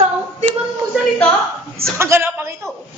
tao? Di ba magsalita? Sa kaganapang ito,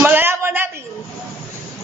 malalaman natin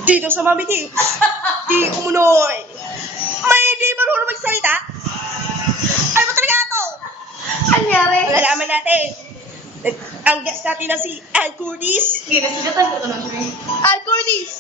dito sa Mami Tips, di umunoy. May hindi marunong magsalita? Ano ba talaga ito? Anyari? Malalaman natin. Ang guest natin na si Ann Curtis. Sige, nasigatan ko ito ng drink. Ann Curtis!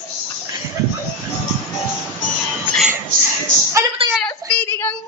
Ano ba talaga ang spelling ang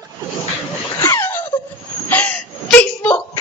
Facebook?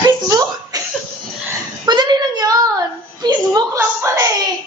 Facebook? Madali lang yun. Facebook lang pala eh.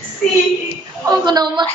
C. Ang ko naman.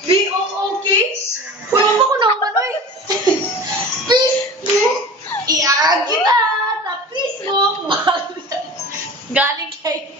B-O-O-K? Uy, mama ko naman, oy. Facebook? Iagi na sa Facebook. Galing kay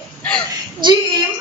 Jim.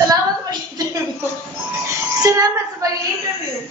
Salamat sa pag-interview. Salamat sa pag-interview.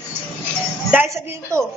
Dahil sa ganito,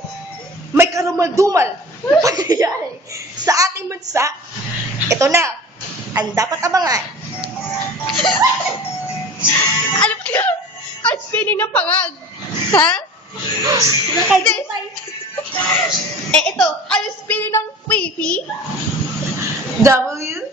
may karumal-dumal na pangyayari sa ating bansa. Ito na, ang dapat abangan. Ano ba yun? Ang spelling ng pangag. Ha? Hindi. Ito, ano spelling ng Fifi? W-E-E-F-E-E.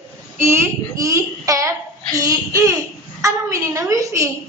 Anong meaning ng wifi?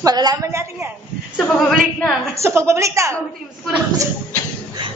Malalaman natin yan. Sa pagbabalik na. Sa pagbabalik na. Mami Teams, Food House.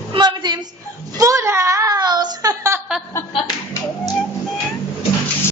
Mami Teams, Food House!